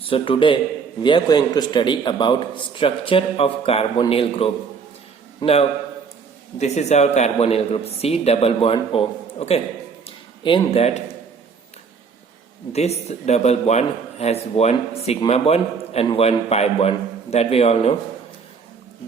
So today we are going to study about structure of carbonyl group. Now this is our carbonyl group C double bond O. Okay, in that this double bond has one sigma bond and one pi bond, that we all know.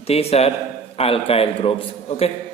These are alkyl groups. Okay,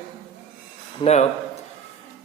now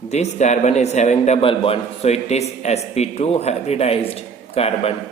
this carbon is having double bond, so it is sp2 hybridized carbon.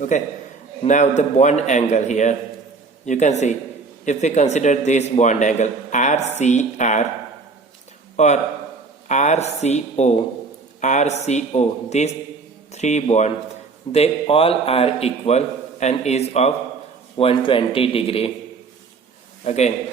Okay, now the bond angle here, you can see, if we consider this bond angle RCR or RCO, these three bonds, they all are equal and is of 120 degree. Again,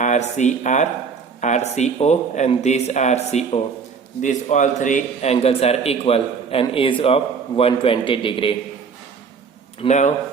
RCR, RCO and this RCO, these all three angles are equal and is of 120 degree. Now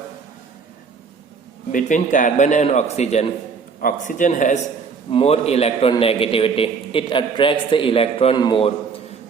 between carbon and oxygen, oxygen has more electron negativity. It attracts the electron more.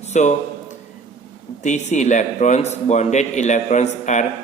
So these electrons, bonded electrons, are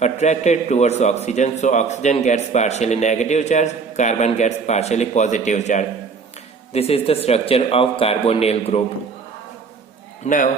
attracted towards oxygen. So oxygen gets partially negative charge, carbon gets partially positive charge. This is the structure of carbonyl group. Now,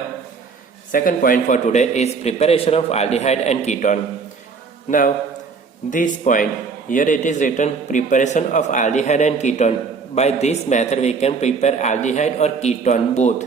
second point for today is preparation of aldehyde and ketone. Now, this point, here it is written preparation of aldehyde and ketone. By this method, we can prepare aldehyde or ketone both.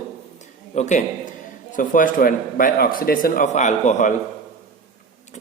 Okay. So, first one, by oxidation of alcohol.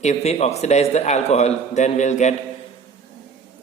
If we oxidize the alcohol, then we'll get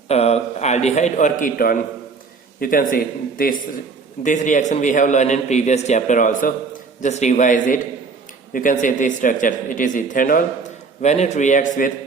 aldehyde or ketone. You can see this reaction we have learned in previous chapter also. Just revise it. You can see this structure. It is ethanol. When it reacts with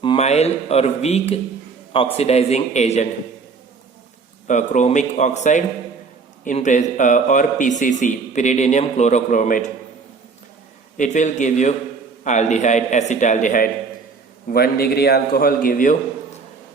mild or weak oxidizing agent, chromic oxide or PCC, pyridinium chlorochromate, it will give you aldehyde, acetaldehyde. 1 degree alcohol give you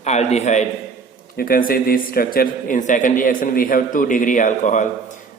aldehyde. You can see this structure. In second reaction we have 2 degree alcohol.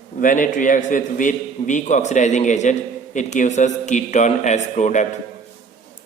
When it reacts with weak oxidizing agent, it gives us ketone as product.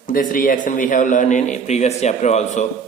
This reaction we have learned in a previous chapter also.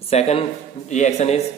Second reaction is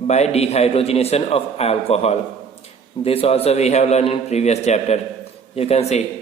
by dehydrogenation of alcohol. This also we have learned in previous chapter. You can see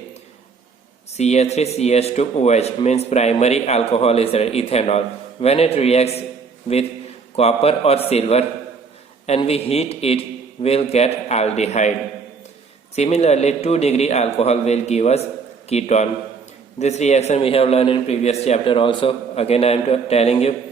CH3CH2OH means primary alcohol is ethanol. When it reacts with copper or silver and we heat it, we'll get aldehyde. Similarly, 2 degree alcohol will give us ketone. This reaction we have learned in previous chapter also. Again I am telling you,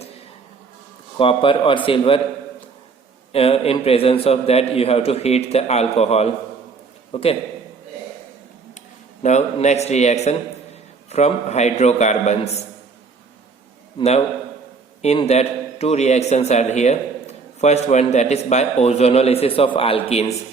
copper or silver, in presence of that you have to heat the alcohol. Okay. Now next reaction from hydrocarbons. Now in that 2 reactions are here. First one, that is by ozonolysis of alkenes.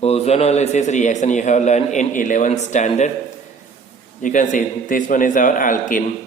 Ozonolysis reaction you have learned in 11th standard. You can see this one is our alkene,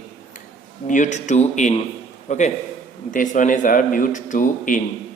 but2-ene. Okay, this one is our but2-ene.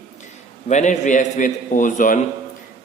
When it reacts with ozone,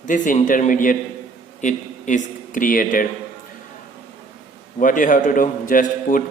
this intermediate it is created. What you have to do, just put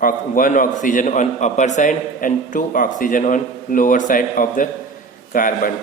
1 oxygen on upper side and 2 oxygen on lower side of the carbon.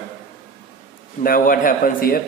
Now what happens here?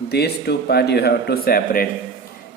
These 2 parts you have to separate.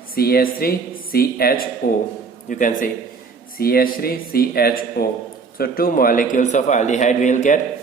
CH3CHO. You can say CH3CHO. So 2 molecules of aldehyde will get,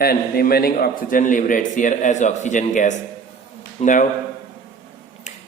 and remaining oxygen liberates here as oxygen gas. Now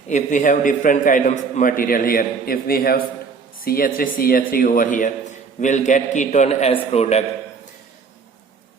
if we have different kind of material here, if we have CH3 over here, we'll get ketone as product.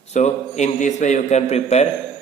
So in this way you can prepare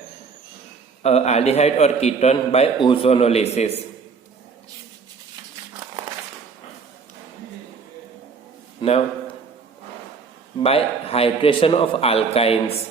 aldehyde or ketone by ozonolysis. Now by hydration of alkynes,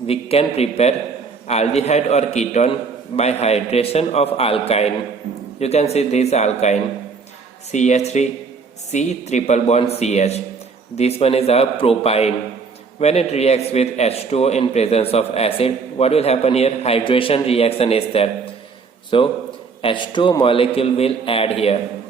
we can prepare aldehyde or ketone by hydration of alkyne. You can see this alkyne, CH3 C triple bond CH. This one is our propyne. When it reacts with H2O in presence of acid, what will happen here? Hydration reaction is there. So H2O molecule will add here.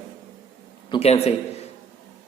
You can see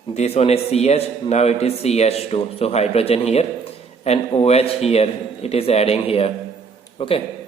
this one is CH, now it is CH2. So hydrogen here and OH here, it is adding here. Okay.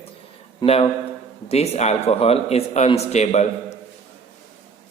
Now this alcohol is unstable.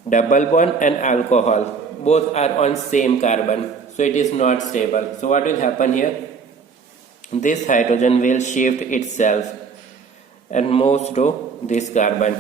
Double bond and alcohol both are on same carbon, so it is not stable. So what will happen here? This hydrogen will shift itself and moves to this carbon.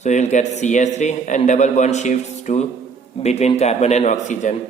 So you will get CH3 and double bond shifts to between carbon and oxygen.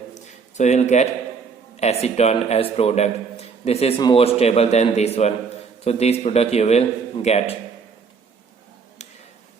So you will get acetone as product. This is more stable than this one. So this product you will get.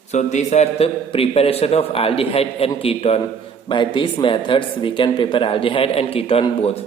So these are the preparation of aldehyde and ketone. By these methods we can prepare aldehyde and ketone both.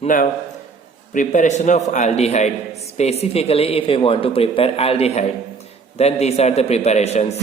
Now preparation of aldehyde. Specifically if you want to prepare aldehyde, then these are the preparations.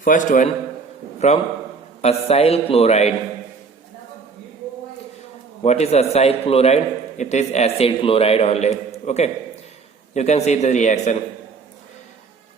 First one, from acyl chloride. What is acyl chloride? It is acid chloride only. Okay. You can see the reaction.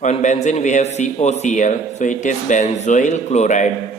On benzene we have COCl, so it is benzoyl chloride.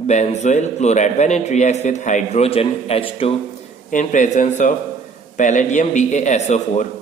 Benzoyl chloride, when it reacts with hydrogen H2 in presence of palladium BaSO4,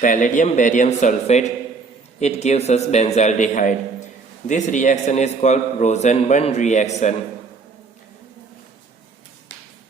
palladium barium sulfate, it gives us benzaldehyde. This reaction is called Rosenbund reaction.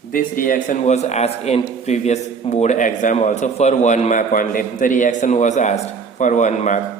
This reaction was asked in previous board exam also for 1 mark only. The reaction was asked for 1 mark.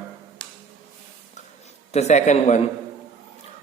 The second one,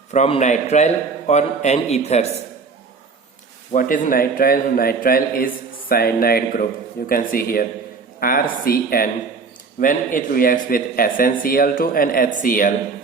from nitrile and ethers. What is nitrile? Nitrile is cyanide group. You can see here RCN. When it reacts with SnCl2 and HCl,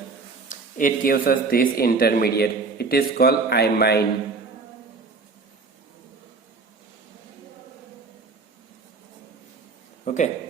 it gives us this intermediate. It is called imine. Okay,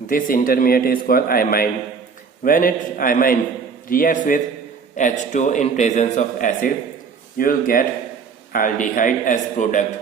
this intermediate is called imine. When imine reacts with H2O in presence of acid, you will get aldehyde as product.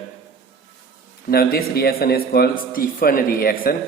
Now this reaction is called Stephan reaction.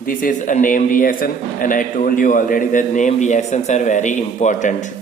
This is a name reaction, and I told you already that name reactions are very important.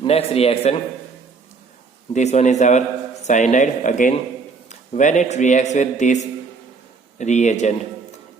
Next reaction, this one is our cyanide again. When it reacts with this reagent,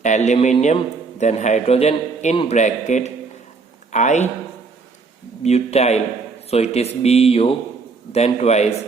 aluminium, then hydrogen in bracket I butyl, so it is Bu, then twice.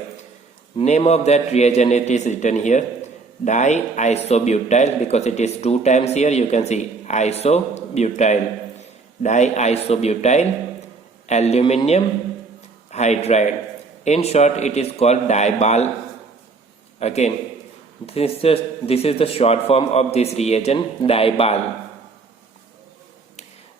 Name of that reagent, it is written here diisobutyl, because it is 2 times here. You can see isobutyl, diisobutyl aluminium hydride. In short, it is called dibal. Again, this is the short form of this reagent, dibal.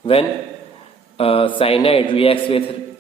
When cyanide reacts with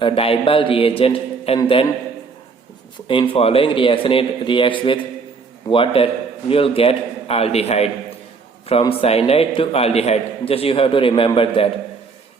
a dibal reagent and then in following reaction it reacts with water, you will get aldehyde. From cyanide to aldehyde, just you have to remember that.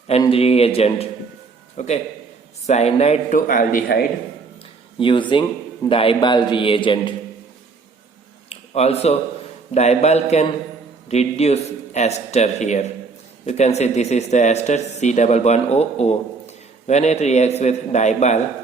And reagent, okay, cyanide to aldehyde using dibal reagent. Also dibal can reduce ester here. You can say this is the ester, C double bond OO. When it reacts with dibal,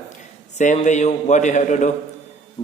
same way what you have to do,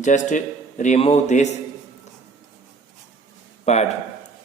just remove this part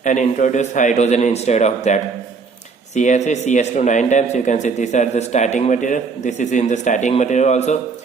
and introduce hydrogen instead of that. CH3 CH2 9 times. You can see these are the starting material. This is in the starting material also.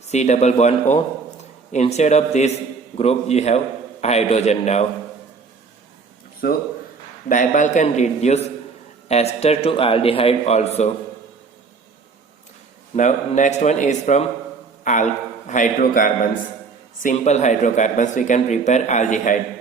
C double bond O. Instead of this group you have hydrogen now. So dibal can reduce ester to aldehyde also. Now next one is from hydrocarbons. Simple hydrocarbons we can prepare aldehyde.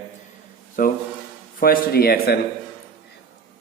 So first reaction,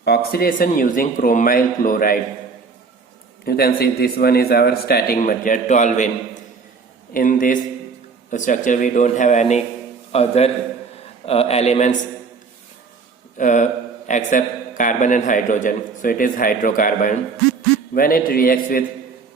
oxidation using chromyl chloride. You can see this one is our starting material, toluene. In this structure we don't have any other elements except carbon and hydrogen, so it is hydrocarbon. When it reacts with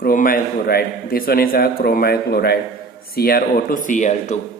chromyl chloride. This one is our chromyl chloride, CrO2 Cl2,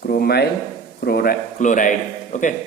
chromyl chloride. Okay,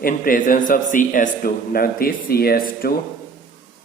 in presence of CS2. Now this CS2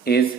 is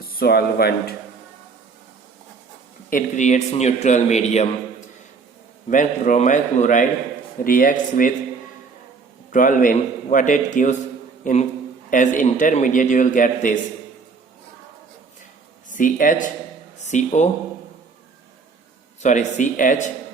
solvent. It creates neutral medium. When chromyl chloride reacts with toluene, what it gives in as intermediate, you will get this CH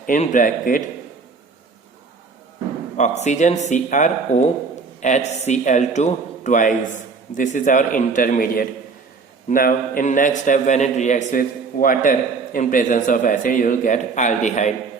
in bracket oxygen CrOHCl2 twice. This is our intermediate. Now in next step, when it reacts with water in presence of acid, you will get aldehyde.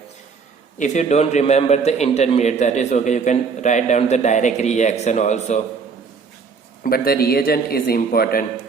If you don't remember the intermediate, that is okay, you can write down the direct reaction also, but the reagent is important.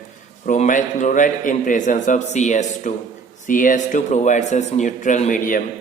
Chromyl chloride in presence of CS2. CS2 provides us neutral medium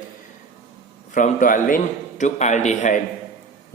from toluene to aldehyde.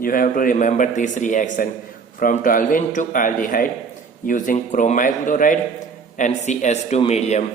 You have to remember this reaction from toluene to aldehyde using chromyl chloride and CS2 medium.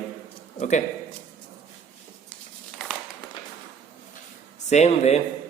Okay. Same way,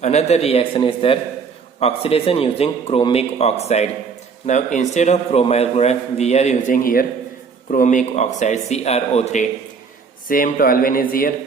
another reaction is there, oxidation using chromic oxide. Now instead of chromyl chloride, we are using here chromic oxide, CrO3. Same toluene is here.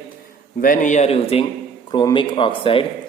When we are using chromic oxide,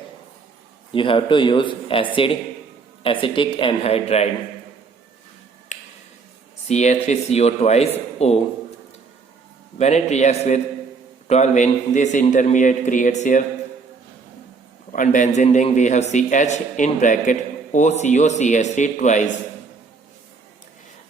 you have to use acetic anhydride, CH3CO twice O. When it reacts with toluene, this intermediate creates here on benzene ring we have CH in bracket OCOCH3 twice.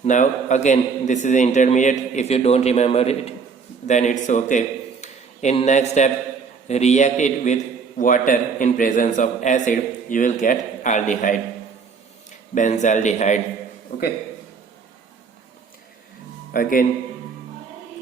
Now again, this is the intermediate. If you don't remember it, then it's okay. In next step, react it with water in presence of acid, you will get aldehyde, benzaldehyde. Okay. Again,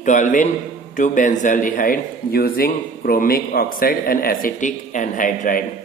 toluene to benzaldehyde using chromic oxide and acetic anhydride.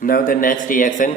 Now the next reaction,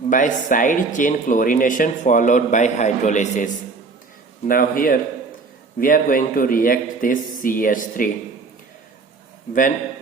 by side chain chlorination followed by hydrolysis. Now here we are going to react this CH3. When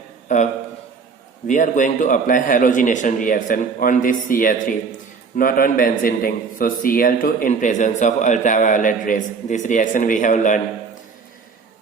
we are going to apply halogenation reaction on this CH3, not on benzene ring. So Cl2 in presence of ultraviolet rays. This reaction we have learned.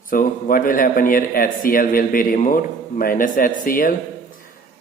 So what will happen here? HCl will be removed, minus HCl,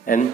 and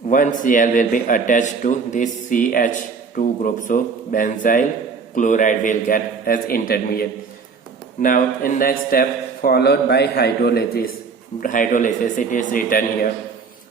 one Cl will be attached to this CH2 group. So benzyl chloride will get as intermediate. Now in next step, followed by hydrolysis. It is written here.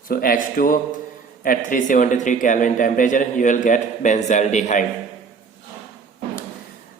So H2O at 373 Kelvin temperature, you will get benzaldehyde.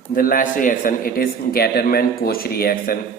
The last reaction, it is Gattermann-Koch reaction.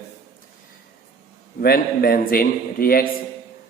When benzene reacts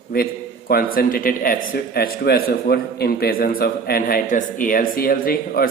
with concentrated H2SO4 in presence of anhydrous AlCl3 or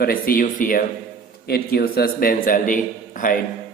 CuCl, it gives us benzaldehyde.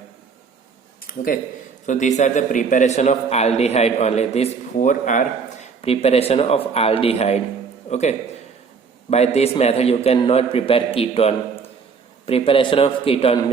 Okay, so these are the preparation of aldehyde only. These four are preparation of aldehyde. Okay, by this method you cannot prepare ketone. Preparation of ketone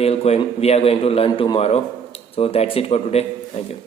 we are going to learn tomorrow. So that's it for today. Thank you.